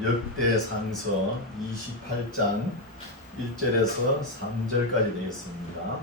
역대상서 28장 1절에서 3절까지 되겠습니다.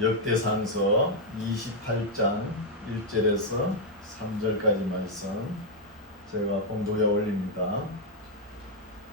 역대상서 28장 1절에서 3절까지 말씀 제가 봉독에 올립니다.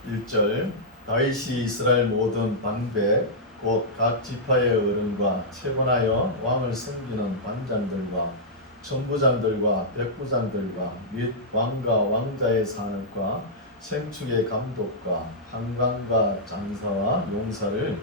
1절 다윗이 이스라엘 모든 방백 곧 각 지파의 어른과 체분하여 왕을 섬기는 관장들과 천부장들과 백부장들과 및 왕과 왕자의 산업과 생축의 감독과 한강과 장사와 용사를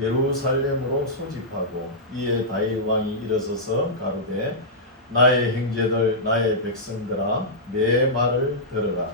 예루살렘으로 소집하고 이에 다윗 왕이 일어서서 가로되 나의 형제들 나의 백성들아 내 말을 들으라.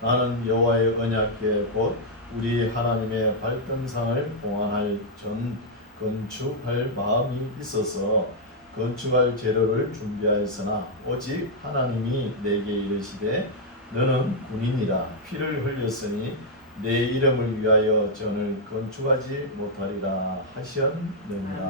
나는 여호와의 언약궤 곧 우리 하나님의 발등상을 봉헌할 전 건축할 마음이 있어서 건축할 재료를 준비하였으나 오직 하나님이 내게 이르시되 너는 군인이라 피를 흘렸으니 내 이름을 위하여 전을 건축하지 못하리라 하셨느니라.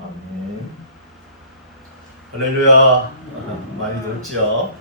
아멘. 할렐루야. 많이 들었죠?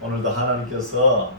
오늘도 하나님께서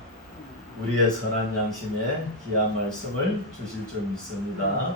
우리의 선한 양심에 귀한 말씀을 주실 줄 믿습니다.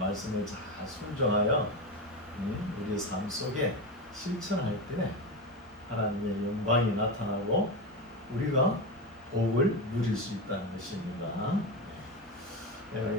말씀을 잘 순종하여 우리의 삶 속에 실천할 때 하나님의 영광이 나타나고 우리가 복을 누릴 수 있다는 것입니다.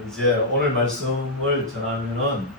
이제 오늘 말씀을 전하면은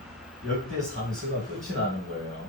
역대상서가 끝이 나는 거예요.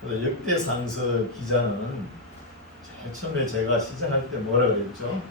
그래서 역대상서 기자는 제일 처음에 제가 시작할 때 뭐라 그랬죠?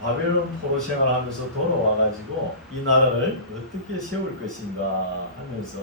바벨론 포로 생활하면서 돌아와가지고 이 나라를 어떻게 세울 것인가 하면서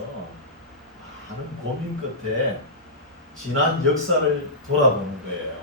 많은 고민 끝에 지난 역사를 돌아보는 거예요.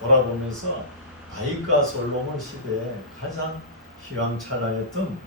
돌아보면서 다윗과 솔로몬 시대에 가장 휘황찬란했던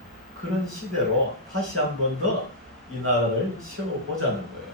그런 시대로 다시 한 번 더 이 나라를 세워보자는 거예요.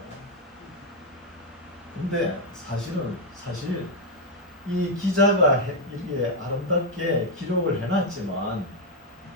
근데 사실 이 기자가 이렇게 아름답게 기록을 해놨지만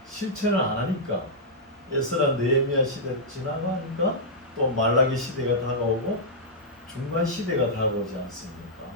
실천을 안 하니까 에스라 느헤미야 시대 지나가니까 또 말라기 시대가 다가오고 중간 시대가 다가오지 않습니까?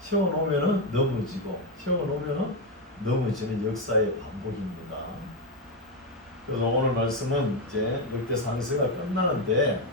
세워놓으면은 넘어지고 세워놓으면은 넘어지는 역사의 반복입니다. 그래서 오늘 말씀은 이제 역대상서가 끝나는데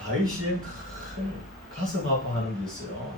다윗이 큰 가슴 아파하는 게 있어요.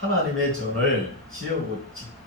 하나님의 전을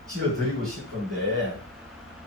지어드리고 싶은데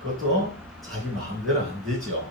그것도 자기 마음대로 안 되죠.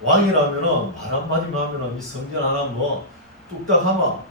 왕이라면은 말 한마디만 하면은 이 성전 하나 뭐 뚝딱 하면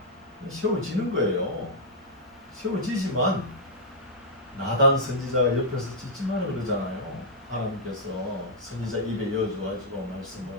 세워지는 거예요. 세워지지만 나단 선지자가 옆에서 짓지 말라 그러잖아요. 하나님께서 선지자 입에 이어줘가지고 말씀을.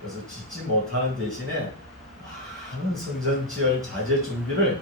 그래서 짓지 못하는 대신에 많은 성전 지을 자재 준비를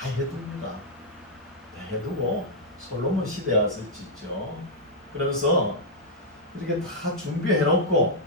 다 해둡니다. 다 해두고 솔로몬 시대에 와서 짓죠. 그러면서 이렇게 다 부해놓고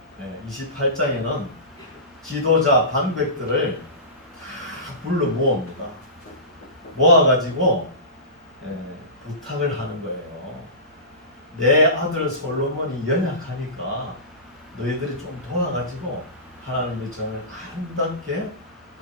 28장에는 지도자 방백들을 다 불러 모읍니다. 모아가지고 부탁을 하는 거예요. 내 아들 솔로몬이 연약하니까 너희들이 좀 도와가지고 하나님의 전을 아름답게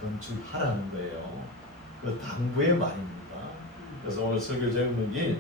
건축하라는 거예요. 그 당부의 말입니다. 그래서 오늘 설교 제목이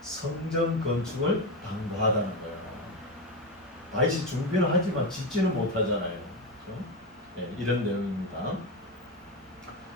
성전 건축을 당부하다는 거예요. 다윗이 준비는 하지만 짓지는 못하잖아요. 그렇죠? 이런 내용입니다.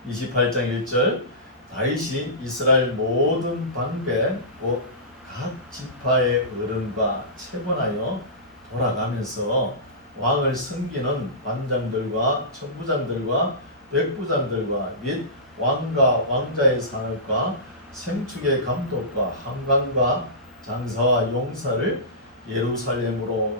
28장 1절 다윗이 이스라엘 모든 방백 곧 각 지파의 어른과 체분하여 돌아가면서 왕을 섬기는 관장들과 천부장들과 백부장들과 및 왕과 왕자의 산업과 생축의 감독과 한강과 장사와 용사를 예루살렘으로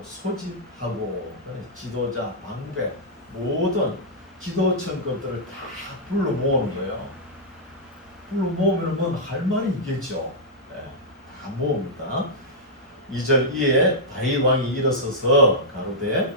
소집하고 지도자, 방백, 모든 지도층 것들을 다 불러 모으는 거예요. 불러 모으면 뭐 할 말이 있겠죠. 다 모읍니다. 2절 이에 다윗 왕이 일어서서 가로되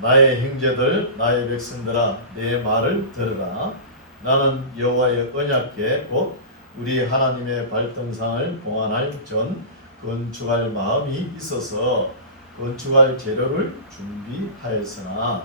나의 형제들 나의 백성들아 내 말을 들으라. 나는 여호와의 언약궤 곧 우리 하나님의 발등상을 봉헌할 전 건축할 마음이 있어서 건축할 재료를 준비하였으나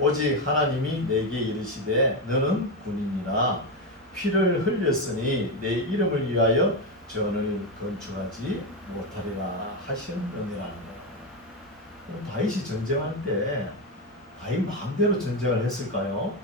오직 하나님이 내게 이르시되 너는 군인이라 피를 흘렸으니 내 이름을 위하여 전을 건축하지 못하리라 하셨느니라는 거예요. 다윗이 전쟁할 때 다윗 마음대로 전쟁을 했을까요?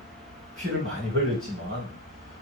피를 많이 흘렸지만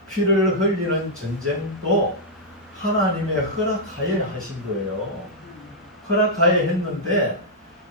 피를 흘리는 전쟁도 하나님의 허락하에 하신 거예요. 허락하에 했는데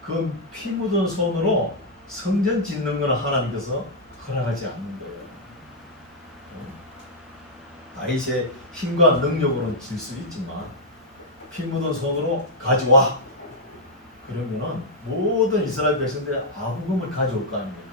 그 피 묻은 손으로 성전 짓는 건 하나님께서 허락하지 않는 거예요. 다윗의 힘과 능력으로는 질 수 있지만 피 묻은 손으로 가져와 그러면은 모든 이스라엘 백성들이 아부금을 가져올 거 아닙니까?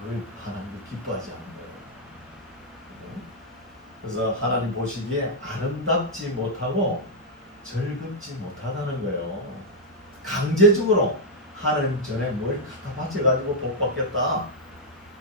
그걸 하나님도 기뻐하지 않는 거예요. 그래서 하나님 보시기에 아름답지 못하고 즐겁지 못하다는 거예요. 강제적으로 하나님 전에 뭘 갖다 바쳐가지고 복 받겠다.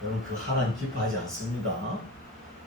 여러분 그 하나님 기뻐하지 않습니다.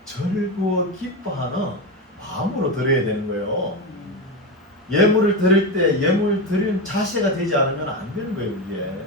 즐거워 기뻐하는 마음으로 드려야 되는 거예요. 예물을 드릴 때 예물 드리는 자세가 되지 않으면 안 되는 거예요. 이게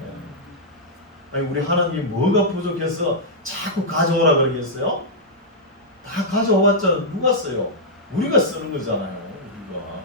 아니, 우리 하나님이 뭐가 부족해서 자꾸 가져오라 그러겠어요? 다 가져와봤자 누가 써요? 우리가 쓰는 거잖아요. 우리가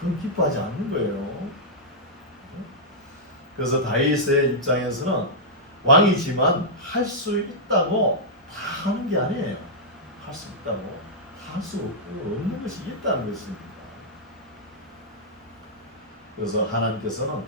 그건 기뻐하지 않는 거예요. 그래서 다윗의 입장에서는 왕이지만 할 수 있다고 다 하는 게 아니에요. 할 수 있다고 다 할 수 없는 것이 있다는 것입니다. 그래서 하나님께서는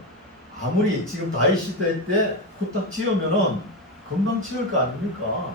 아무리 지금 다윗 시대 때 후딱 지으면은 금방 지을 거 아닙니까?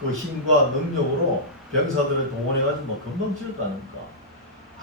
그 힘과 능력으로 병사들을 동원해가지고 뭐 금방 지을 거 아닙니까?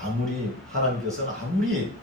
아무리 하나님께서는 아무리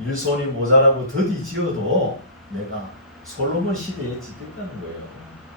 일손이 모자라고 더디 지어도 내가 솔로몬 시대에 짓겠다는 거예요.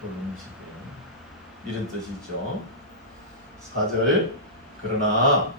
솔로몬 시대에. 이런 뜻이죠. 4절 그러나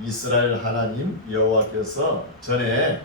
이스라엘 하나님 여호와께서 전에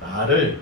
나를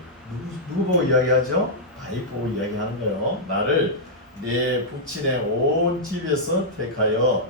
누구 보고 이야기하죠? 다윗 보고 이야기하는 거예요. 나를 내 부친의 온 집에서 택하여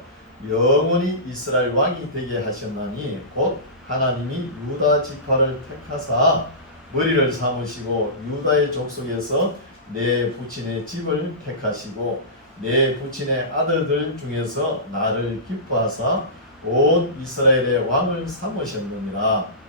영원히 이스라엘 왕이 되게 하셨나니 곧 하나님이 유다 지파를 택하사 머리를 삼으시고 유다의 족속에서 내 부친의 집을 택하시고 내 부친의 아들들 중에서 나를 기뻐하사 온 이스라엘의 왕을 삼으셨느니라.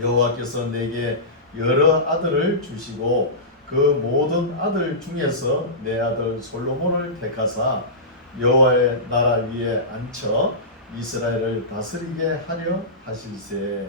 여호와께서 내게 여러 아들을 주시고 그 모든 아들 중에서 내 아들 솔로몬을 택하사 여호와의 나라 위에 앉혀 이스라엘을 다스리게 하려 하실세.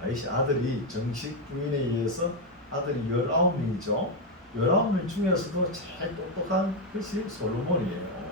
다윗의 아들이 정식 부인에 의해서 아들이 19명이죠. 19명 중에서도 제일 똑똑한 것이 솔로몬이에요.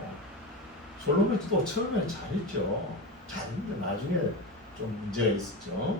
솔로몬이 또 처음에 잘했죠. 잘했는데 나중에 좀 문제가 있었죠.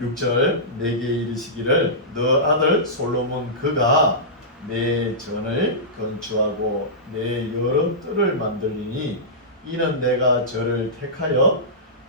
6절 내게 이르시기를 너 아들 솔로몬 그가 내 전을 건축하고 내 여러 뜰을 만들리니 이는 내가 저를 택하여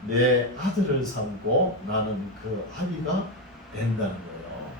내 아들을 삼고 나는 그 아비가 된다는 거예요.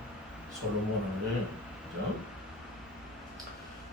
솔로몬을. 그렇죠?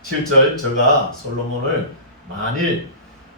7절 저가 솔로몬을 만일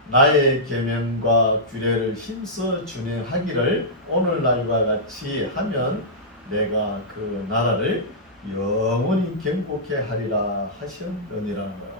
나의 계명과 규례를 힘써 준행하기를 오늘날과 같이 하면 내가 그 나라를 영원히 경복해 하리라 하셨느니라는 거예요.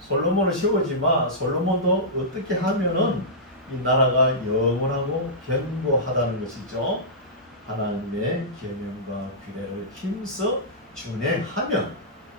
솔로몬을 세우지만 솔로몬도 어떻게 하면은 이 나라가 영원하고 견고하다는 것이죠. 하나님의 계명과 규례를 힘써 준행하면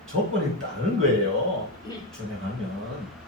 조건이 따른 거예요. 준행하면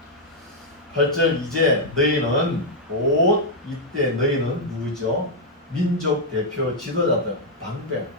8절 이제 너희는 곧 이때 너희는 누구죠? 민족 대표 지도자들 방백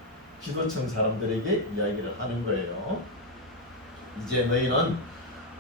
기도청 사람들에게 이야기를 하는 거예요. 이제 너희는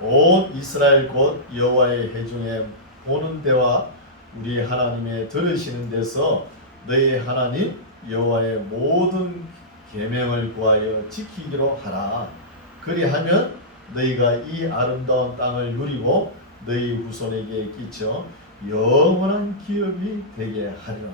온 이스라엘 곧 여호와의 회중에 보는 데와 우리 하나님의 들으시는 데서 너희 하나님 여호와의 모든 계명을 구하여 지키기로 하라. 그리하면 너희가 이 아름다운 땅을 누리고 너희 후손에게 끼쳐 영원한 기업이 되게 하리라.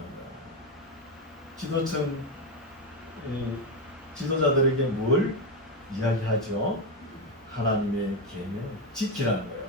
지도청 지도자들에게 뭘 이야기하죠? 하나님의 계명 지키라는 거예요.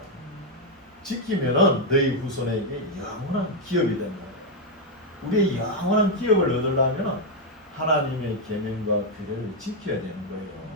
지키면은 너희 후손에게 영원한 기업이 되는 거예요. 우리의 영원한 기업을 얻으려면 하나님의 계명과 규례를 지켜야 되는 거예요.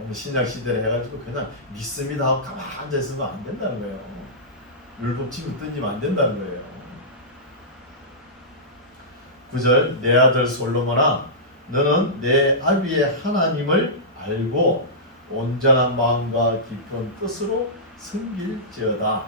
오늘 신약 시대를 해가지고 그냥 믿습니다 하고 가만히 앉아 있으면 안 된다는 거예요. 율법침을 던지면 안 된다는 거예요. 9절 내 아들 솔로몬아 너는 내 아비의 하나님을 알고 온전한 마음과 깊은 뜻으로 섬길지어다.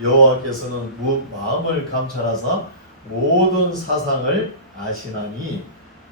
여호와께서는 무엇 마음을 감찰하사 모든 사상을 아시나니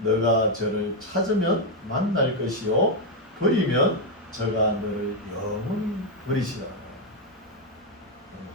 너가 저를 찾으면 만날 것이요 버리면 저가 너를 영원히 버리시라.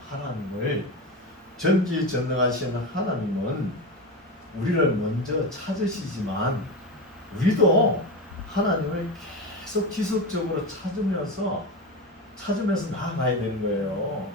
하나님을 전지전능하신 하나님은 우리를 먼저 찾으시지만 우리도 하나님을 계속 지속적으로 찾으면서 나아가야 되는 거예요.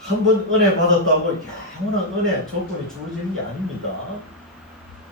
한번 은혜 받았다고 영원한 은혜 조건이 주어지는 게 아닙니다.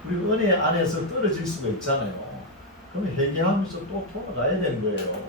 우리 은혜 안에서 떨어질 수가 있잖아요. 그럼 회개하면서 또 돌아가야 되는 거예요.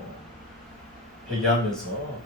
회개하면서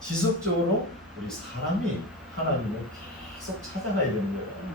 지속적으로 우리 사람이 하나님을 계속 찾아가야 되는 거예요.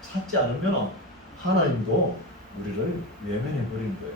찾지 않으면 하나님도 우리를 외면해 버린 거예요.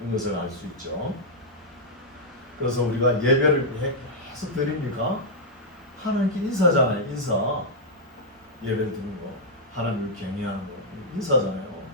이런 것을 알 수 있죠. 그래서 우리가 예배를 계속 드립니까? 하나님께 인사잖아요. 인사. 예배를 드리는 거. 하나님을 경외하는 거. 인사잖아요.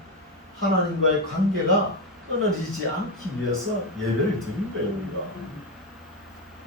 하나님과의 관계가 끊어지지 않기 위해서 예배를 드린 거예요. 우리가.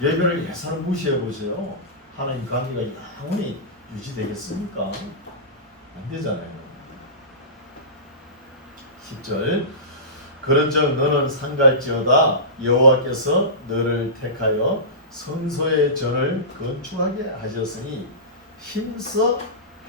예배를 예사로 무시해 보세요. 하나님 관계가 영원히 유지되겠습니까? 안 되잖아요. 10절 그런즉 너는 상갈지어다 여호와께서 너를 택하여 성소의 전을 건축하게 하셨으니 힘써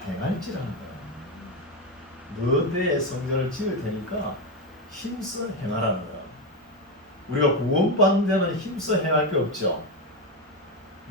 행할지라는 거야. 너대의 성전을 지을 테니까 힘써 행하라는 거야. 우리가 구원받는 데는 힘써 행할 게 없죠.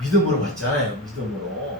믿음으로 받잖아요. 믿음으로.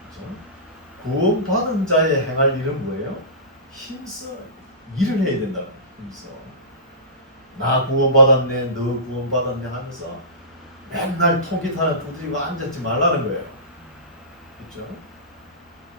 그렇죠? 구원받은 자의 행할 일은 뭐예요? 힘써 일을 해야 된다. 힘써. 나 구원받았네, 너 구원받았네 하면서 맨날 통기타나 두드리고 앉았지 말라는 거예요. 그렇죠?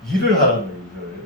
일을 하라는 거예요. 일을.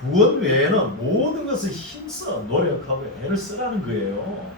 구원 외에는 모든 것을 힘써 노력하고 애를 쓰라는 거예요.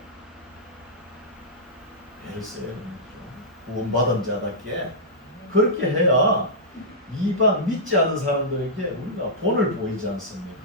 애를 써야 됩니다. 구원받은 자답게 그렇게 해야 이방 믿지 않는 사람들에게 우리가 본을 보이지 않습니까?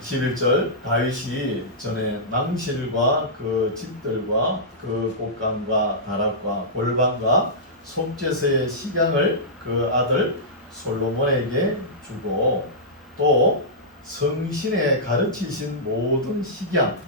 11절 다윗이 전에 낭실과 그 집들과 그 곡간과 다락과 골방과 속죄소의 식양을 그 아들 솔로몬에게 주고 또 성신에 가르치신 모든 식양,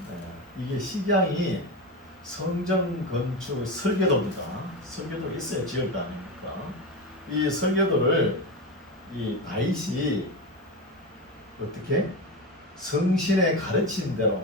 이게 식양이 성전 건축 설계도입니다. 설계도 있어야 지을 거 아닙니까? 이 설계도를 이 다윗이 어떻게 성신의 가르친 대로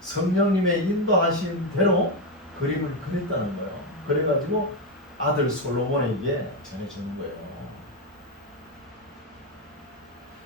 성령님의 인도하신 대로 그림을 그렸다는 거예요. 그래가지고 아들 솔로몬에게 전해주는 거예요.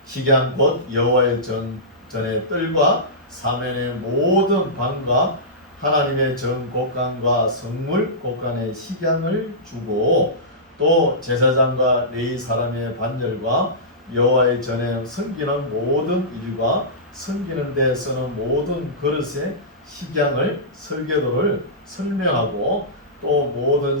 식양 곧 여호와의 전의 뜰과 사면의 모든 방과 하나님의 전 곳간과 성물 곳간의 식양을 주고 또 제사장과 레위 사람의 반열과 여호와의 전에 섬기는 모든 일과 섬기는 데 쓰는 모든 그릇의 식양을 설계도를 설명하고 또 모든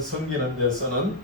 섬기는 데 쓰는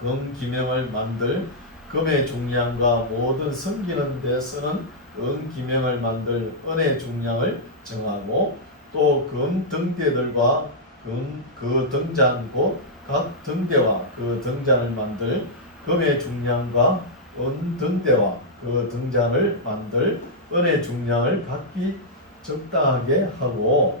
금기명을 만들 금의 중량과 모든 섬기는 데 쓰는 은기명을 만들 은의 중량을 정하고 또 금 등대들과 그 등잔 곧 각 등대와 그 등잔을 만들 금의 중량과 은 등대와 그 등잔을 만들 은의 중량을 각기 적당하게 하고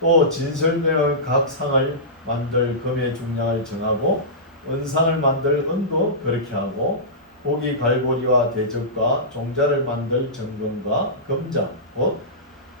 또 진설명의 각 상을 만들 금의 중량을 정하고 은상을 만들 은도 그렇게 하고 고기 갈고리와 대접과 종자를 만들 정금과 금잔 곧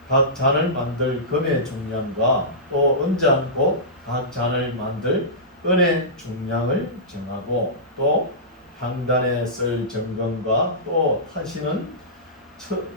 각 잔을 만들 금의 중량과 또 은잔 곧 각 잔을 만들 은의 중량을 정하고 또 향단에 쓸 정금과 또 타시는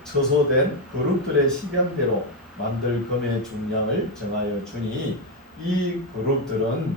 처소된 그룹들의 식양대로 만들 금의 중량을 정하여 주니 이 그룹들은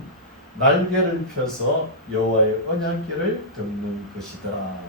날개를 펴서 여호와의 언약궤를 덮는 것이더라.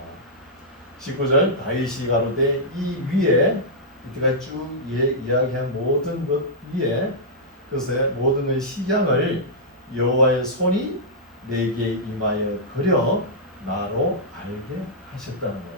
19절 다윗이 가로되 이 위에 이때까지 쭉 이야기한 모든 것 위에 그래서 모든 의 식양을 여호와의 손이 내게 임하여 그려 나로 알게 하셨다는 거예요.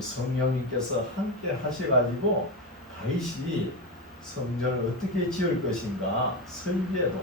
성령님께서 함께 하셔가지고 다윗이 성전을 어떻게 지을 것인가 설계도,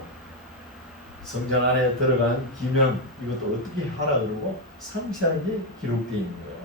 성전 안에 들어간 기명 이것도 어떻게 하라 그러고 상세하게 기록되어 있는 거예요.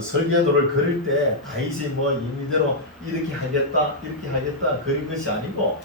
설계도를 그릴 때 다윗이 뭐 임의대로 이렇게 하겠다 그린 것이 아니고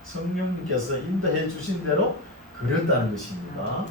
성령님께서 인도해 주신 대로 그렸다는 것입니다.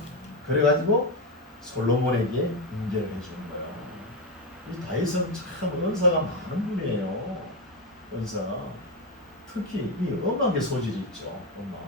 그래가지고 솔로몬에게 인계를 해주는 거예요. 이 다윗은 참 은사가 많은 분이에요. 은사가 특히 이 음악의 소질이 있죠. 음악,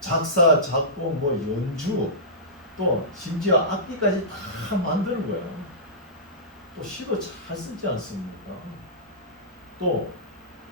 작사, 작곡, 뭐 연주, 또 심지어 악기까지 다 만드는 거예요. 또 시도 잘 쓰지 않습니까? 또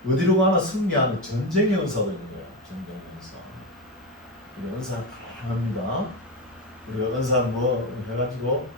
어디로 가나 승리하는 전쟁의 은사도 있는 거예요. 전쟁의 은사. 우리 은사 다양합니다. 우리가 은사 뭐 해가지고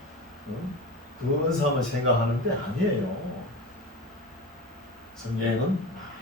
그 은사만 생각하는데 아니에요. 성경에는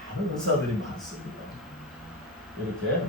많은 은사들이 많습니다. 이렇게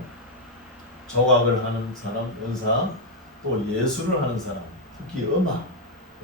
조각을 하는 사람 은사, 또 예술을 하는 사람, 특히 음악,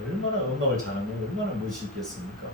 얼마나 음악을 잘하면 얼마나 멋이 있겠습니까?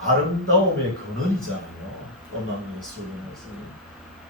아름다움의 근원이잖아요. 음악 예술은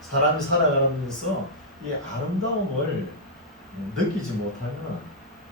사람이 살아가면서 이 아름다움을 느끼지 못하면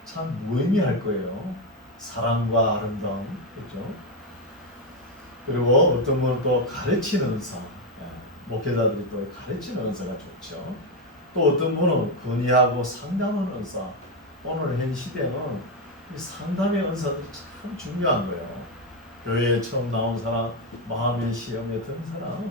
참 무의미할 거예요. 사랑과 아름다움, 그렇죠? 그리고 어떤 분은 또 가르치는 은사, 목회자들이 또 가르치는 은사가 좋죠. 또 어떤 분은 건의하고 상담하는 은사. 오늘 현 시대는 이 상담의 은사들이 참 중요한 거예요. 교회에 처음 나온 사람, 마음의 시험에 든 사람,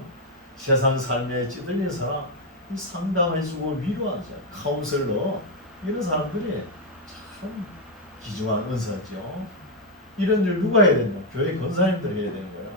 세상 삶에 찌들린 사람, 이 상담해주고 위로하죠. 카운슬러, 이런 사람들이 참 귀중한 은사죠. 이런 일 누가 해야 된다? 교회 권사님들이 해야 되는 거예요.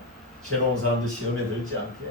새로운 사람들 시험에 들지 않게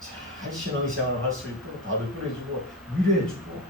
잘 신앙생활을 할 수 있도록 답을 끌어주고 위로해주고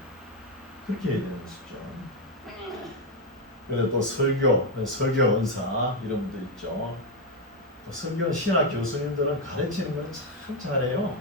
그렇게 해야 되는 것이죠. 그런데 또 설교 은사 이런 분들 있죠. 또 설교 신학 교수님들은 가르치는 건 참 잘해요.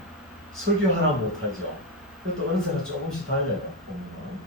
설교 하나 못하죠. 또 은사가 조금씩 달라요. 보면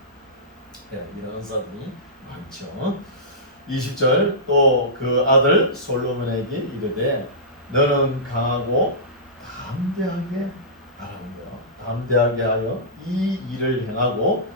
이런 은사들이 많죠. 20절 또 그 아들 솔로몬에게 이르되 너는 강하고 담대하게 하라는 거예요. 담대하게 하여 이 일을 행하고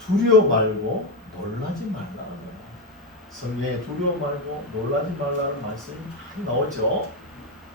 두려워 말고 놀라지 말라는 거예요. 성경에 두려워 말고 놀라지 말라는 말씀이 많이 나오죠.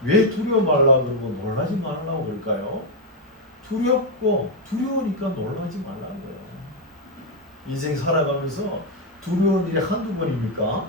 왜 두려워 말라고 그러고 놀라지 말라고 그럴까요? 두려우니까 놀라지 말라는 거예요. 인생 살아가면서 두려운 일이 한두 번입니까?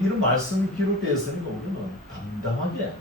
이런 말씀이 기록되어 있으니까 우리는 담담하게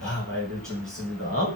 나아가야 될 줄 믿습니다.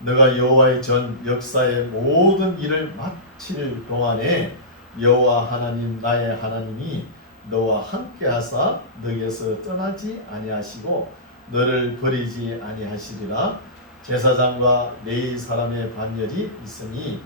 너가 여호와의 전 역사의 모든 일을 마칠 동안에 여호와 하나님 나의 하나님이 너와 함께 하사 너에게서 떠나지 아니하시고 너를 버리지 아니하시리라. 제사장과 레위 사람의 반열이 있으니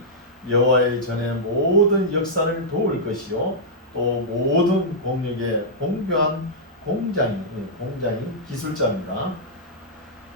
여호와의 전의 모든 역사를 도울 것이요 또 모든 공력에 공교한 공장인 기술자입니다.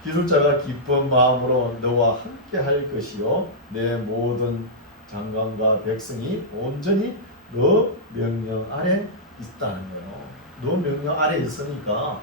기술자가 기쁜 마음으로 너와 함께 할 것이요 내 모든 장관과 백성이 온전히 너 명령 아래 있다는 거예요. 너 명령 아래 있으니까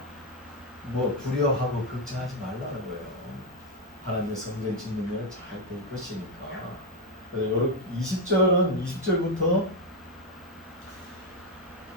뭐 두려워하고 걱정하지 말라는 거예요. 하나님의 성전 짓는 일을 잘 될 것이니까. 20절부터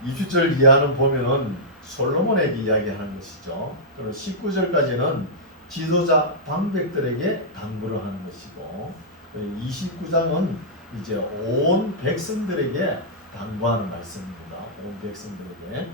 20절 이하는 보면은 솔로몬에게 이야기하는 것이죠. 그리고 19절까지는 지도자 방백들에게 당부를 하는 것이고 29장은 이제 온 백성들에게 당부하는 말씀입니다. 온 백성들에게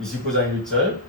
29장 1절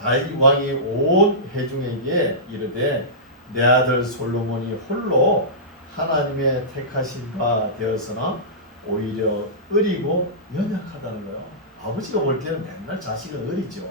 다윗 왕이 온 회중에게 이르되 내 아들 솔로몬이 홀로 하나님의 택하신 바 되었으나 오히려 어리고 연약하다는 거예요. 아버지가 볼 때는 맨날 자식은 어리죠.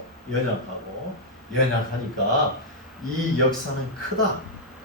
연약하니까 이 역사는 크다.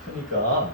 그러니까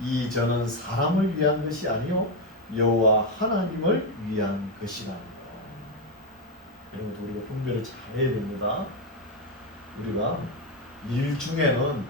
이 저는 사람을 위한 것이 아니요 여호와 하나님을 위한 것이라는 거예요. 여러분 우리가 분별을 잘 해야 됩니다. 우리가 일 중에는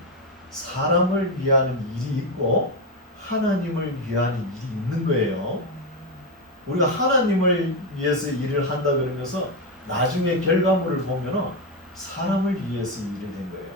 사람을 위하는 일이 있고 하나님을 위하는 일이 있는 거예요. 우리가 하나님을 위해서 일을 한다 그러면서 나중에 결과물을 보면은 사람을 위해서 일을 한 거예요.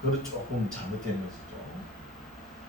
그건 조금 잘못된 것이죠.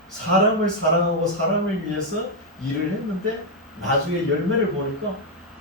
사람을 사랑하고 사람을 위해서 일을 했는데 나중에 열매를 보니까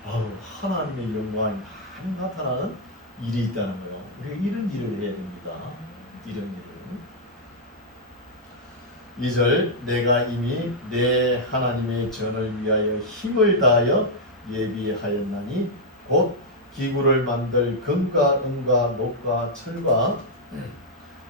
하나님의 영광이 많이 나타나는 일이 있다는 거예요. 우리가 이런 일을 해야 됩니다. 이런 일을. 2절 내가 이미 내 하나님의 전을 위하여 힘을 다하여 예비하였나니 곧 기구를 만들 금과 은과 녹과 철과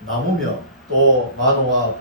나무며 또 만호와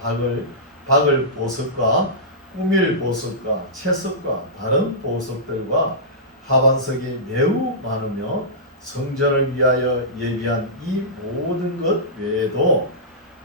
박을 보석과 꾸밀 보석과 채석과 다른 보석들과 하반석이 매우 많으며 성전을 위하여 예비한 이 모든 것 외에도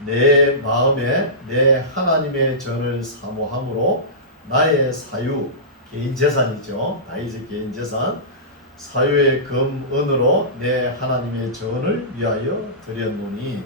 내 마음에 내 하나님의 전을 사모함으로 나의 사유, 개인 재산이죠. 다윗의 개인 재산, 사유의 금, 은으로 내 하나님의 전을 위하여 드렸노니,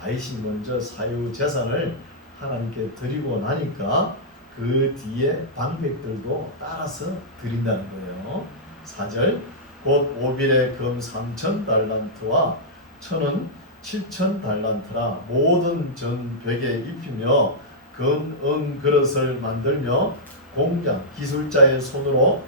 다윗이 먼저 사유 재산을 하나님께 드리고 나니까 그 뒤에 방백들도 따라서 드린다는 거예요. 4절 곧 오빌의 금 3,000달란트와 천은 7,000달란트라 모든 전 벽에 입히며 금, 은 그릇을 만들며 공장 기술자의 손으로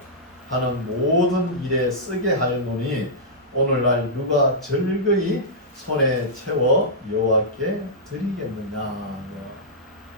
하는 모든 일에 쓰게 하였노니 오늘날 누가 즐거이 손에 채워 여호와께 드리겠느냐.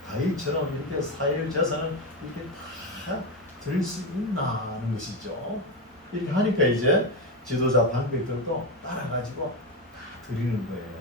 다윗처럼 이렇게 사유 재산을 이렇게 다 드릴 수 있나 하는 것이죠. 이렇게 하니까 이제 지도자 방백들도 따라가지고 다 드리는 거예요.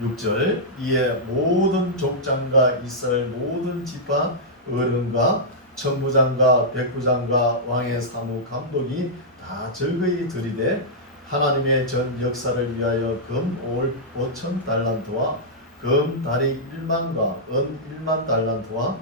6절 이에 모든 족장과 이스라엘 모든 지파 어른과 천부장과 백부장과 왕의 사무 감독이 다 즐거이 드리되 하나님의 전 역사를 위하여 금 5,000달란트와 금 다리 1만과 은 1만 달란트와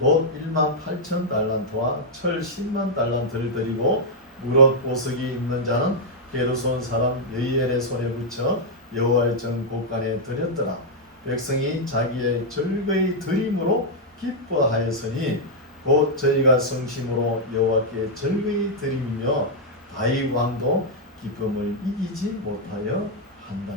놋 1만 8,000달란트와 철 10만 달란트를 드리고 무릇 보석이 있는 자는 게르손 사람 여이엘의 손에 붙여 여호와의 전 곳간에 드렸더라. 백성이 자기의 즐거이 드림으로 기뻐하였으니 곧 저희가 성심으로 여호와께 즐거이 드리며 다윗 왕도 기쁨을 이기지 못하여 한다는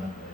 거예요.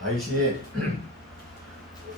다윗이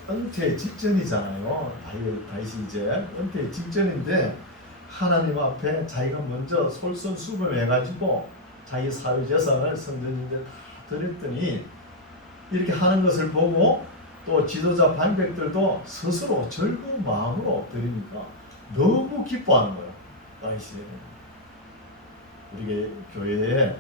은퇴 직전이잖아요. 다윗이 이제 은퇴 직전인데 하나님 앞에 자기가 먼저 솔선수범해가지고 자기 사유재산을 성전인데 다 드렸더니 이렇게 하는 것을 보고 또 지도자 반백들도 스스로 즐거운 마음으로 드리니까 너무 기뻐하는 거예요. 다윗이 우리 교회에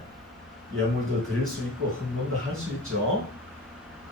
예물도 드릴 수 있고 헌금도 할 수 있죠.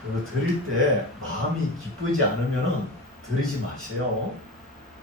그거 드릴 때 마음이 기쁘지 않으면은 드리지 마세요.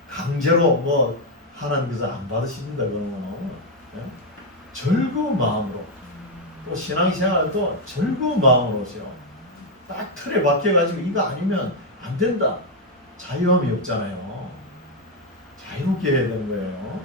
강제로 뭐 하나님께서 안 받으십니다 그러면은 즐거운 마음으로 또 신앙생활도 즐거운 마음으로 오세요. 딱 틀에 박혀가지고 이거 아니면 안 된다. 자유함이 없잖아요. 자유롭게 해야 되는 거예요.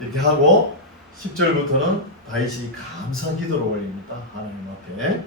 이렇게 하고 10절부터는 다윗이 감사 기도를 올립니다. 하나님 앞에.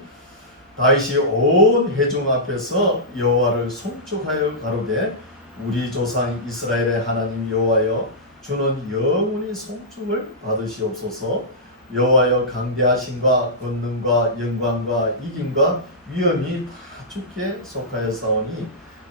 다윗이 온 회중 앞에서 여호와를 송축하여 가로되 우리 조상 이스라엘의 하나님 여호와여 주는 영원히 송축을 받으시옵소서. 여호와여 강대하심과 권능과 영광과 이김과 위엄이 다 주께 속하였사오니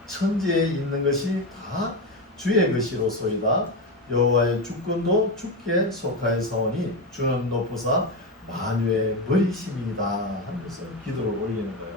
천지에 있는 것이 다 주의 것이로소이다. 여호와의 주권도 주께 속하였사오니 주는 높으사 만유의 머리심이다 하면서 기도를 올리는 거예요.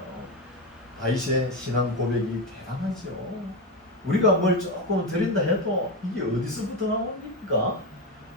다윗의 신앙 고백이 대단하죠. 우리가 뭘 조금 드린다 해도 이게 어디서부터 나옵니까?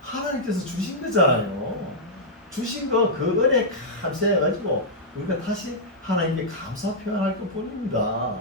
하나님께서 주신 거잖아요. 주신 거 그 은혜 감사해가지고 우리가 다시 하나님께 감사 표현할 것 뿐입니다.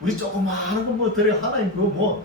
우리 조그마한 거 뭐 드려 하나님 그거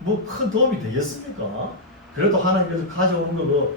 뭐 큰 도움이 되겠습니까? 그래도 하나님께서 가져오는 거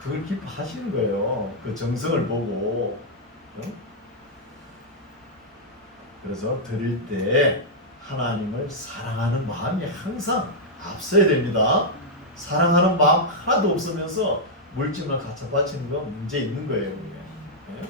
그걸 기뻐하시는 거예요. 그 정성을 보고. 그래서 드릴 때 하나님을 사랑하는 마음이 항상 앞서야 됩니다. 사랑하는 마음 하나도 없으면서 물질만 갖다 바치는 건 문제 있는 거예요. 예?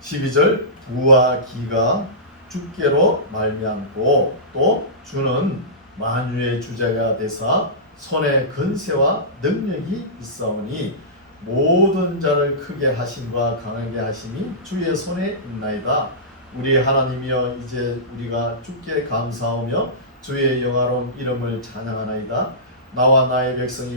12절 부와 기가 주께로 말미암고 또 주는 만유의 주자가 되사 손에 근세와 능력이 있사오니 모든 자를 크게 하심과 강하게 하심이 주의 손에 있나이다. 우리 하나님이여 이제 우리가 주께 감사하며 주의 영화로운 이름을 찬양하나이다. 나와 나의 백성이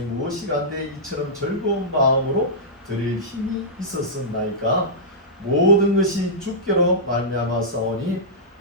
무엇이간데 이처럼 즐거운 마음으로 드릴 힘이 있었습나이까. 모든 것이 주께로 말미암았사오니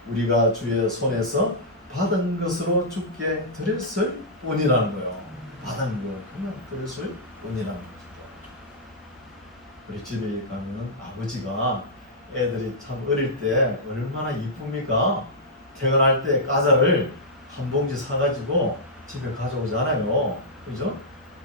우리가 주의 손에서 받은 것으로 주께 드렸을 뿐이라는 거예요. 받은 거 그냥 드렸을 뿐이라는 거죠. 우리 집에 가면 아버지가 애들이 참 어릴 때 얼마나 이쁩니까? 퇴근할 때 과자를 한 봉지 사가지고 집에 가져오잖아요. 그죠?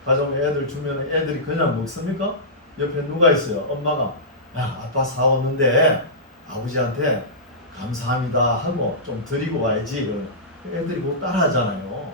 가져오면 애들 주면 애들이 그냥 먹습니까? 옆에 누가 있어요? 엄마가 야 아빠 사왔는데 아버지한테 감사합니다 하고 좀 드리고 와야지. 애들이 꼭 따라하잖아요.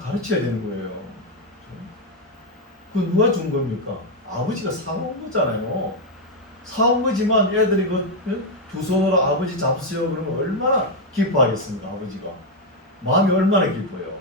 가르쳐야 되는 거예요. 그 누가 준 겁니까? 아버지가 사온 거잖아요. 사온 거지만 애들이 두 손으로 아버지 잡수요 그러면 얼마나 기뻐하겠습니까? 아버지가 마음이 얼마나 기뻐요.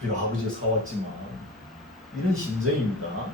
비록 아버지가 사왔지만 이런 심정입니다.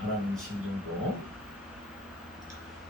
하나님 심정도.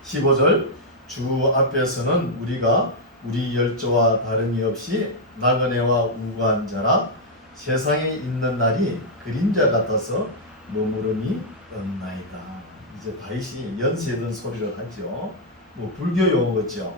15절 주 앞에서는 우리가 우리 열조와 다름이 없이 나그네와 우고한 자라 세상에 있는 날이 그림자 같아서 머무름이 없나이다. 이제 다윗이 연세든 소리를 하죠. 뭐 불교 용어죠.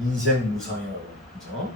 인생 무상이라고 그죠.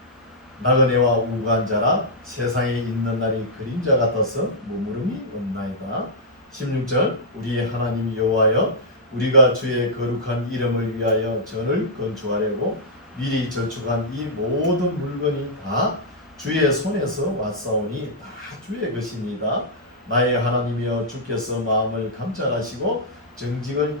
나그네와 우고한 자라 세상에 있는 날이 그림자 같아서 머무름이 없나이다. 16절 우리 하나님 여호와여 우리가 주의 거룩한 이름을 위하여 전을 건축하려고 미리 저축한 이 모든 물건이 다 주의 손에서 왔사오니 다 주의 것입니다. 나의 하나님이여 주께서 마음을 감찰하시고 정직을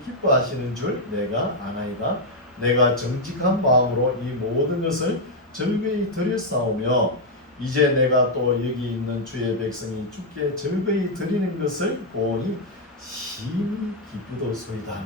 기뻐하시는 줄 내가 아나이다. 내가 정직한 마음으로 이 모든 것을 즐거이 드렸사오며 이제 내가 또 여기 있는 주의 백성이 주께 즐거이 드리는 것을 보니 심히 기쁘도소이다.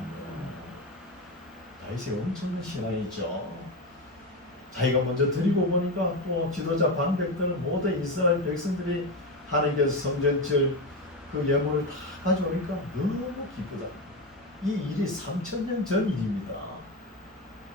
다윗이 엄청난 신앙이죠. 자기가 먼저 드리고 보니까 또 지도자 방백들은 모든 이스라엘 백성들이 하나님께서 성전 지을 그 예물을 다 가져오니까 너무 기쁘다. 이 일이 3000년 전 일입니다.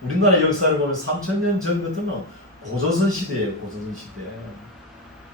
우리나라 역사를 보면 3000년 전 같으면 고조선 시대예요. 고조선 시대.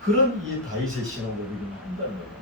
그런 이 다윗의 신앙 고백을 한다는 거예요.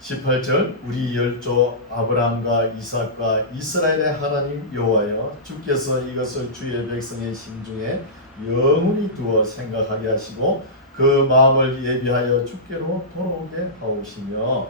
18절 우리 열조 아브라함과 이삭과 이스라엘의 하나님 여호와여 주께서 이것을 주의 백성의 심중에 영원히 두어 생각하게 하시고 그 마음을 예비하여 주께로 돌아오게 하옵시며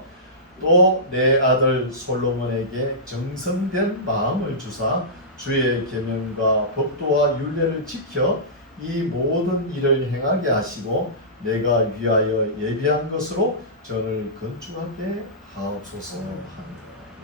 또 내 아들 솔로몬에게 정성된 마음을 주사 주의 계명과 법도와 율례를 지켜 이 모든 일을 행하게 하시고 내가 위하여 예비한 것으로 전을 건축하게 하옵소서 하는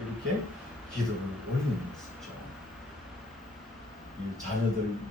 이렇게 기도를 올리는 것이죠. 이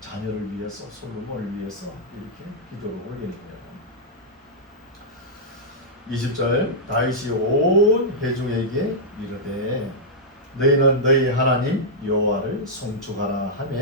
자녀를 위해서 솔로몬을 위해서 이렇게 기도를 올리는 거예요. 20절 다윗이 온 회중에게 이르되 너희는 너희 하나님 여호와를 송축하라 하며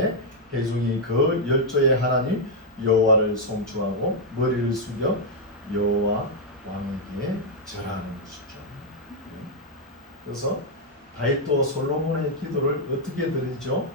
회중이 그 열조의 하나님 여호와를 송축하고 머리를 숙여 여호와 왕에게 절하는 것이죠. 그래서 다윗도 솔로몬의 기도를 어떻게 드리죠?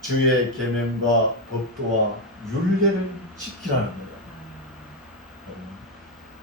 주의 계명과 법도와 율례를 지키라는 거예요.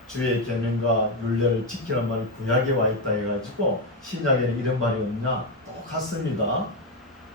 주의 계명과 율례를 지키라는 말이 구약에 와 있다 해가지고 신약에는 이런 말이 없냐? 똑같습니다.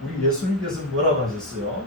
우리 예수님께서 뭐라고 하셨어요?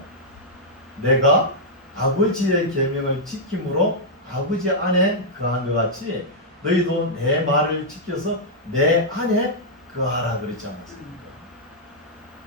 내가 아버지의 계명을 지킴으로 아버지 안에 거한 것 같이 너희도 내 말을 지켜서 내 안에 거하라 그랬지 않습니까?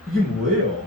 그게 뭐예요?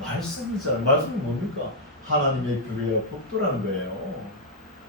말씀이잖아요. 말씀이 뭡니까? 하나님의 규례와 법도라는 거예요.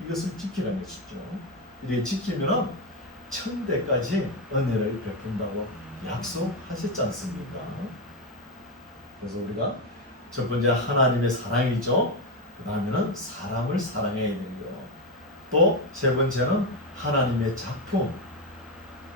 이것을 지키라는 것이죠. 이렇게 지키면 천대까지 은혜를 베푼다고 약속하셨지 않습니까? 그래서 우리가 첫 번째 하나님의 사랑이죠. 그 다음에는 사람을 사랑해야 되고요. 또 세 번째는 하나님의 작품,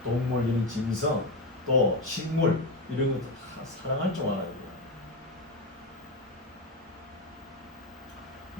동물 이런 짐승, 또 식물 이런 것도 다 사랑할 줄 알아야 돼요.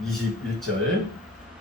21절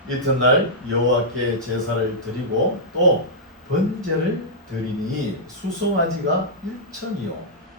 이튿날 여호와께 제사를 드리고 또 번제를 드리니 수송아지가 1천이요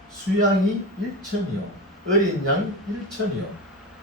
수양이 1천이요 어린 양 1천이요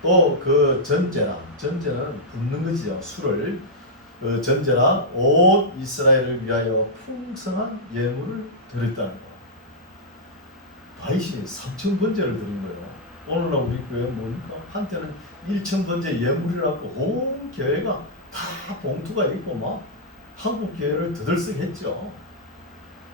또 그 전제는 붓는 것이죠. 술을 그 전제라 온 이스라엘을 위하여 풍성한 예물을 드렸다는 거. 다윗이 3천 번제를 드린 거예요. 오늘날 우리 교회 보니까 한때는 1천 번제 예물이라고 온 교회가 다 봉투가 있고 막 한국 교회를 드들썩했죠.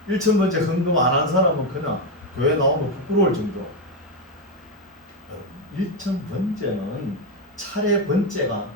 1천 번제 헌금 안 한 사람은 그냥 교회 나오면 부끄러울 정도. 1천 번제는 차례 번자가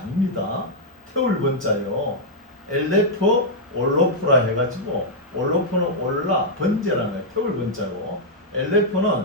아닙니다. 태울 번자요. 엘레포 올로프라 해가지고 올로프는 올라 번제라는 거예요. 태울 번자고 엘레포는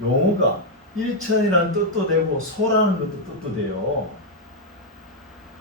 용어가 1천이라는 뜻도 되고 소라는 것도 뜻도 돼요.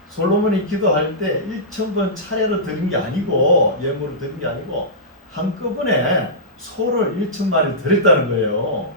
솔로몬이 기도할 때 1,000번 차례로 드린 게 아니고 예물을 드린 게 아니고 한꺼번에 소를 1,000마리 드렸다는 거예요.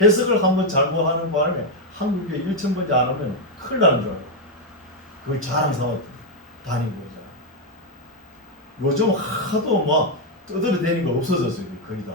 해석을 한번 잘못하는 바람에 한국에 1,000번째 안 하면 큰일 나는 줄 알아요. 그걸 자랑 삼아 다니고 있잖아. 요즘 하도 막 떠들어대는 거 없어졌어요. 거의 다.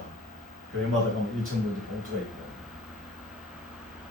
교회마다 가면 1,000번째 봉투가 있고.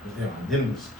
그렇게 안 되는 것이죠.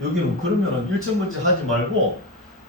여기는 그러면은 1,000번째 하지 말고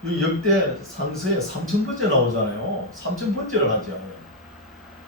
이 역대 상서에 3,000번째 나오잖아요. 3,000번째를 하지 않아요.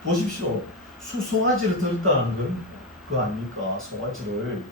보십시오. 수송아지를 드렸다는 건 그거 아닙니까? 송아지를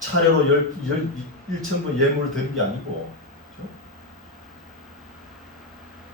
차례로 1,000번 예물을 드린 게 아니고. 그렇죠?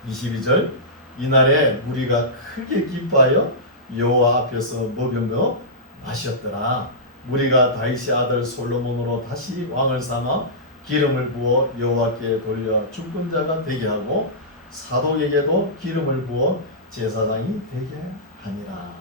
22절 이날에 무리가 크게 기뻐하여 여호와 앞에서 먹으며 마셨더라. 무리가 다윗의 아들 솔로몬으로 다시 왕을 삼아 기름을 부어 여호와께 돌려 주권자가 되게 하고 사독에게도 기름을 부어 제사장이 되게 하니라.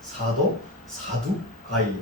사독 가이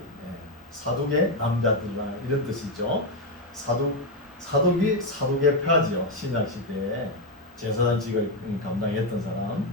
사독의 남자들이라 이런 뜻이죠. 사독이 사독의 폐하지요. 신약 시대에 제사장직을 감당했던 사람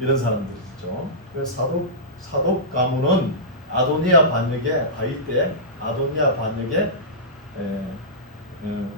이런 사람들이죠. 그래서 사독 가문은 아도니아 반역에 다윗 때 아도니아 반역에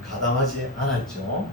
가담하지 않았죠.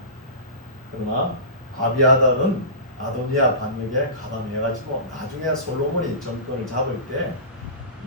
그러나 아비아달은 아도니아 반역에 가담해가지고 나중에 솔로몬이 정권을 잡을 때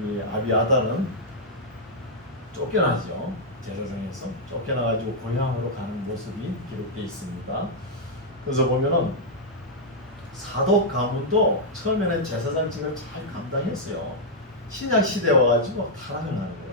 이 아비아달은 쫓겨나죠. 제사장에서 쫓겨나가지고 고향으로 가는 모습이 기록되어 있습니다. 그래서 보면은 사독 가문도 처음에는 제사장직을 잘 감당했어요. 신약 시대에 와가지고 타락을 하는 거예요.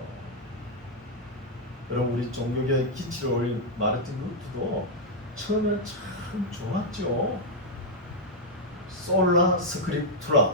그럼 우리 종교의 기치를 올린 마르틴 루트도 처음에는 참 좋았죠. 솔라 스크립투라,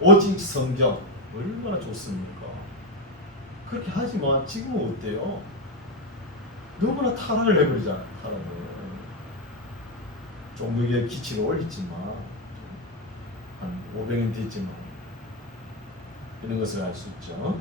오직 성경 얼마나 좋습니까? 그렇게 하지만 지금은 어때요? 너무나 타락을 해버리잖아요. 타락을. 종교의 기치를 올렸지만 한 500년 됐지만 이런 것을 알 수 있죠.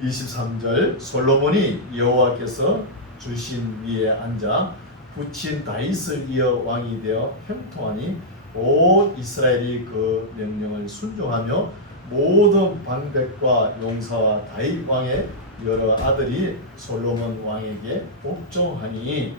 23절 솔로몬이 여호와께서 주신 위에 앉아 붙인 다윗을 이어 왕이 되어 형통하니 온 이스라엘이 그 명령을 순종하며 모든 방백과 용사와 다윗 왕의 여러 아들이 솔로몬 왕에게 복종하니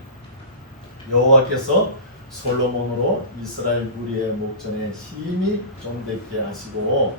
여호와께서 솔로몬으로 이스라엘 무리의 목전에 심히 종되게 하시고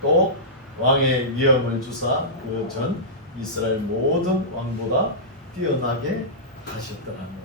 또 왕의 위엄을 주사 그 전 이스라엘 모든 왕보다 뛰어나게 하셨더라며.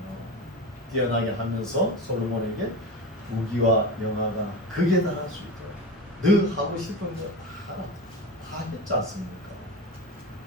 뛰어나게 하면서 솔로몬에게 부귀와 영화가 극에 달할 수 있도록 너 하고 싶은 거 다 했지 않습니까?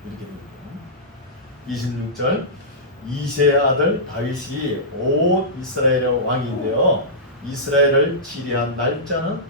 이렇게 되거든요. 26절 이새의 아들 다윗이 온 이스라엘의 왕이 되어 이스라엘을 치리한 날짜는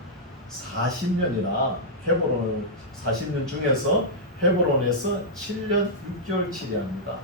40년이라 헤브론을 40년 중에서 헤브론에서 7년 6개월 치리합니다.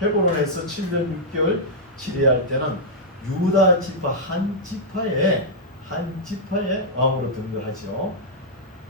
헤브론에서 7년 6개월 치리할 때는 유다 지파 한 지파의 왕으로 등극하죠.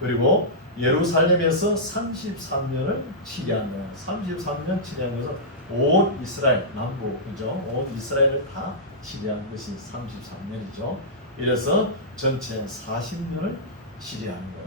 그리고 예루살렘에서 33년을 치리한 거예요. 33년 치리한 것은 온 이스라엘 남부, 그죠? 온 이스라엘을 다 치리한 것이 33년이죠. 이래서 전체 40년을 치리하는 거예요.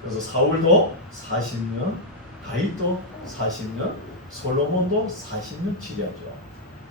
그래서 사울도 40년, 다윗도 40년, 솔로몬도 40년 치리하죠.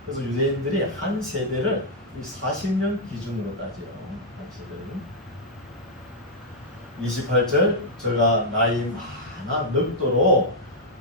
그래서 유대인들이 한 세대를 이 40년 기준으로 따져요. 한 세대를. 28절 저가 나이 많아 늙도록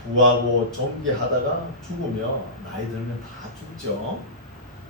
부하고 존귀하다가 죽으며 나이 들면 다 죽죠.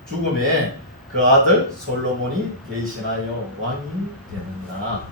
죽음에 그 아들 솔로몬이 대신하여 왕이 되는가.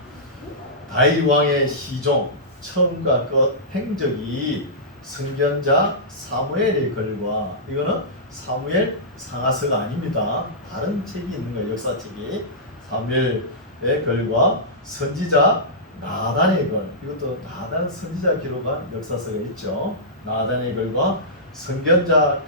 다윗 왕의 시종 처음과 끝 행적이 선견자 사무엘의 글과, 이거는 사무엘 상하서가 아닙니다. 다른 책이 있는 거예요. 역사책이. 사무엘의 글과 선지자 나단의 글, 이것도 나단 선지자 기록한 역사서가 있죠. 나단의 글과 선견자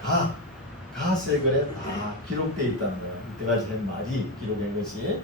갓의 글에 다 기록되어 있다는 거예요. 이때까지 한 말이 기록한 것이.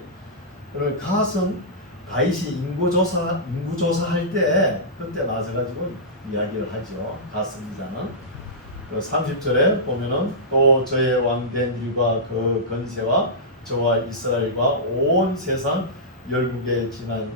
그러면 갓은 다윗이 인구조사할 때 그때 나서가지고 이야기를 하죠. 갓 선지자는. 30절에 보면은 또 저의 왕된 일과 그 건세와 저와 이스라엘과 온 세상 열국에 지난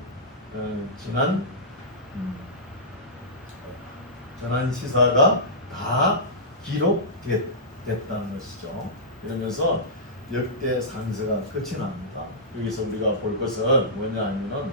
시사가 다 기록됐다는 것이죠. 이러면서 역대 상서가 끝이 납니다. 여기서 우리가 볼 것은 뭐냐 하면은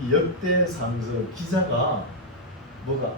이 역대 상서 기자가 뭐가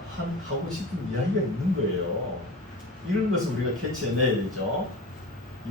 하고 싶은 이야기가 있는 거예요. 이런 것을 우리가 캐치해내야 되죠.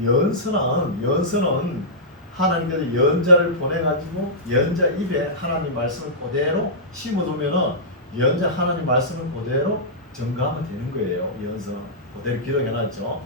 연서는 하나님께서 연자를 보내가지고 연자 입에 하나님 말씀을 그대로 심어두면은 연자 하나님 말씀을 그대로 전가하면 되는 거예요. 연서는 그대로 기록해놨죠.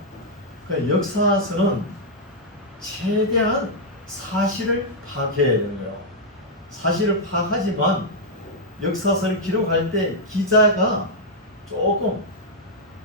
그러니까 역사서는 최대한 사실을 파악해야 되는 거예요. 사실을 파악하지만 역사서를 기록할 때 기자가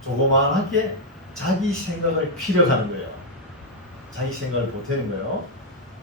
조그만하게 자기 생각을 피력하는 거예요. 자기 생각을 보태는 거예요.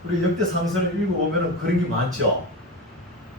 우리 역대상서를 읽어보면 그런 게 많죠.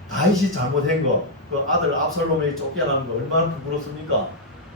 다윗이 잘못한 거, 그 아들 압살롬이 쫓겨나는 거 얼마나 부끄럽습니까?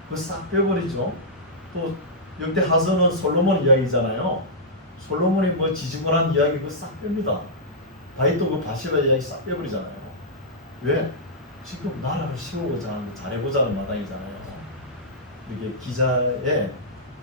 그거 싹 빼버리죠. 또 역대하서는 솔로몬 이야기잖아요. 솔로몬이 뭐 지지근한 이야기 그거 싹 뺍니다. 다윗도 그 바시바 이야기 싹 빼버리잖아요. 왜? 지금 나라를 세우고자 하는, 잘해보자는 마당이잖아요. 이게 기자의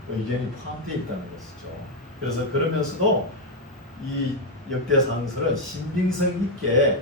의견이 포함되어 있다는 것이죠. 그래서 그러면서도 이 역대상서를 신빙성 있게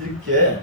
이렇게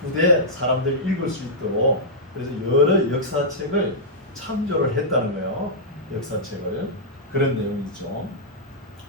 후대 사람들이 읽을 수 있도록 그래서 여러 역사책을 참조를 했다는 거예요. 역사책을. 그런 내용이죠.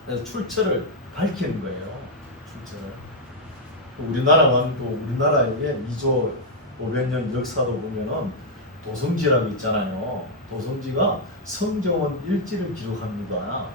그래서 출처를 밝히는 거예요. 출처를. 우리나라의 2조 500년 역사도 보면은 도성지라고 있잖아요. 도성지가 성정원 일지를 기록합니다.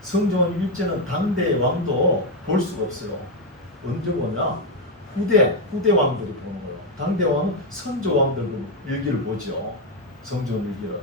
성정원 일지는 당대의 왕도 볼 수가 없어요. 언제 보냐? 후대 왕들이 보는 거예요. 당대 왕은 선조 왕들 일기를 보죠. 성정원 일기를.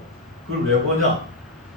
그걸 왜 보냐?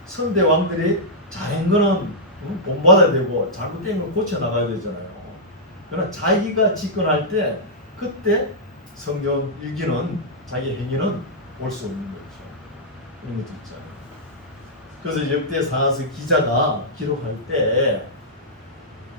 선대 왕들이 잘한 거는 본받아야 되고 잘못된 걸 고쳐 나가야 되잖아요. 그러나 자기가 집권할 때 그때 성경 일기는 자기 행위는 볼 수 없는 거죠. 그런 것도 있잖아요. 그래서 역대 상하서 기자가 기록할 때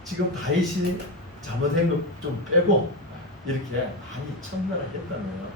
지금 다윗이 잘못한 것 좀 빼고 이렇게 많이 첨가를 했다는 거예요.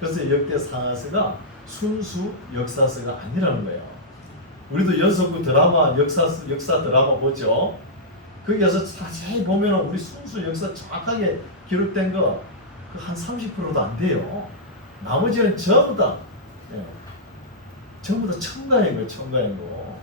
그래서 역대 상하서가 순수 역사서가 아니라는 거예요. 우리도 연속극 드라마 역사 드라마 보죠. 거기에서 자세히 보면 우리 순수 역사 정확하게 기록된 거 한 30%도 안 돼요. 나머지는 전부 다 첨가한 거.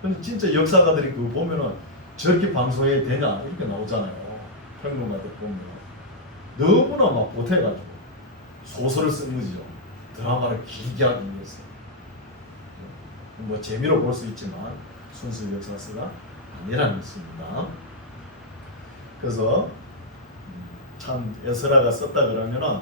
근데 진짜 역사가들이 그거 보면은 저렇게 방송해야 되냐 이렇게 나오잖아요. 평론가들 보면 너무나 막 못해가지고 소설을 쓴 거죠. 드라마를 길게 하기 위해서. 뭐 재미로 볼 수 있지만 순수 역사서가 아니라는 것입니다. 그래서 참 에스라가 썼다 그러면은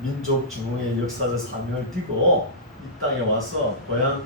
민족 중흥의 역사적 사명을 띠고 이 땅에 와서 고향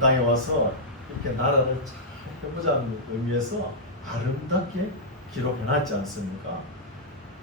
땅에 와서 이렇게 나라를 잘 해보자는 의미에서 아름답게 기록해놨지 않습니까?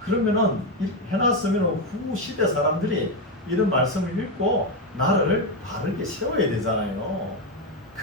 그러면은 해놨으면 후 시대 사람들이 이런 말씀을 읽고 나라를 바르게 세워야 되잖아요.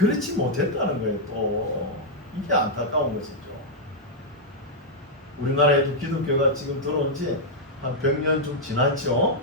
그렇지 못했다는 거예요. 또 이게 안타까운 것이죠. 우리나라에도 기독교가 지금 들어온 지 한 100년 좀 지났죠.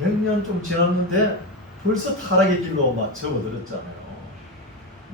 100년 좀 지났는데 벌써 타락의 길로 막 접어들었잖아요.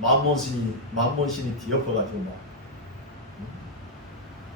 만몬신이 뒤엎어가지고 막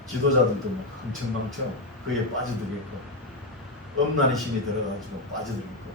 지도자들도 막 흥청망청 그에 빠져들겠고, 엄난의 신이 들어가지고 빠져들겠고,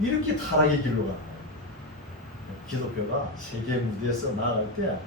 이렇게 타락의 길로 가는 거예요. 기독교가 세계 무대에서 나아갈 때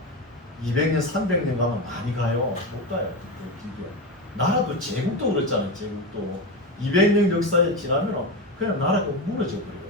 200년, 300년 가면 많이 가요. 못 가요. 길게. 나라도 제국도 그렇잖아요. 제국도 200년 역사에 지나면 그냥 나라가 무너져 버려요.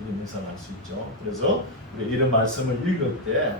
이런 묘사를 할 수 있죠. 그래서 우리 이런 말씀을 읽을 때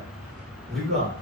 우리가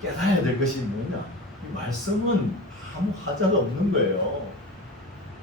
깨달아야 될 것이 뭐냐? 이 말씀은 아무 하자가 없는 거예요.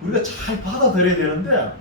우리가 잘 받아들여야 되는데,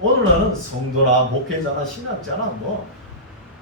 오늘날은 성도나 목회자나 신학자나 뭐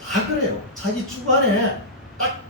다 그래요. 자기 주관에 딱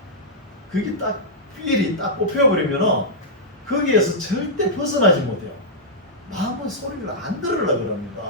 그게 딱 필이 딱 꼽혀버리면 거기에서 절대 벗어나지 못해요. 마음은 소리를 안 들으려고 그럽니다.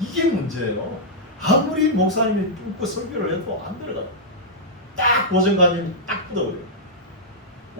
이게 문제예요. 아무리 목사님이 뚫고 설교를 해도 안 들어가요. 딱 고정관념이 딱 굳어버려요.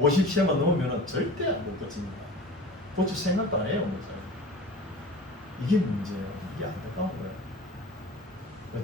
50세만 넘으면 절대 못 고칩니다. 고칠 생각도 안 해요, 목사님. 이게 문제예요. 이게 안타까운 거예요.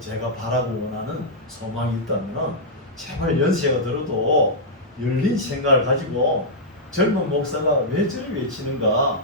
제가 바라고 원하는 소망이 있다면 제발 연세가 들어도 열린 생각을 가지고 젊은 목사가 왜 저를 외치는가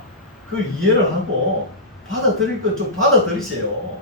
그 이해를 하고 받아들일 것 좀 받아들이세요.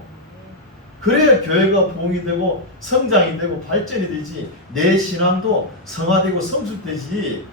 그래야 교회가 부흥이 되고 성장이 되고 발전이 되지, 내 신앙도 성화되고 성숙되지.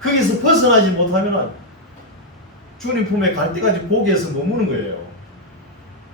거기서 벗어나지 못하면 주님 품에 갈 때까지 고개에서 머무는 거예요.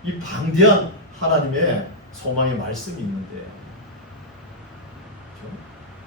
이 방대한 하나님의 소망의 말씀이 있는데,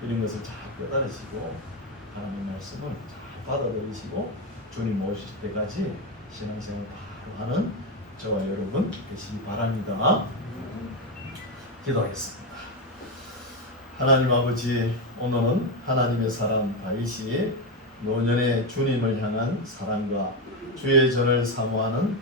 이런 것을 잘 깨달으시고 하나님의 말씀을 잘 받아들이시고 주님 오실 때까지 신앙생활을 바로 하는 저와 여러분 되시기 바랍니다. 기도하겠습니다. 하나님 아버지, 오늘은 하나님의 사람 다윗이 노년의 주님을 향한 사랑과 주의 전을 사모하는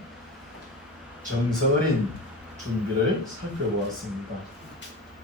정성어린 준비를 살펴보았습니다.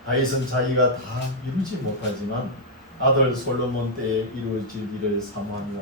다윗은 자기가 다 이루지 못하지만 아들 솔로몬 때에 이루어지기를 사모하며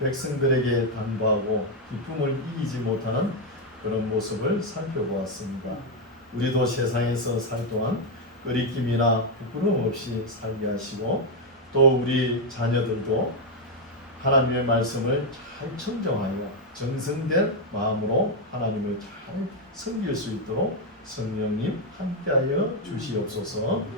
백성들에게 당부하고 기쁨을 이기지 못하는 그런 모습을 살펴보았습니다. 우리도 세상에서 살 동안 거리낌이나 부끄러움 없이 살게 하시고, 또 우리 자녀들도 하나님의 말씀을 잘 청정하여 정성된 마음으로 하나님을 잘 섬길 수 있도록 성령님 함께하여 주시옵소서.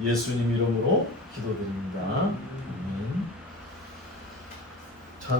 예수님 이름으로 기도드립니다.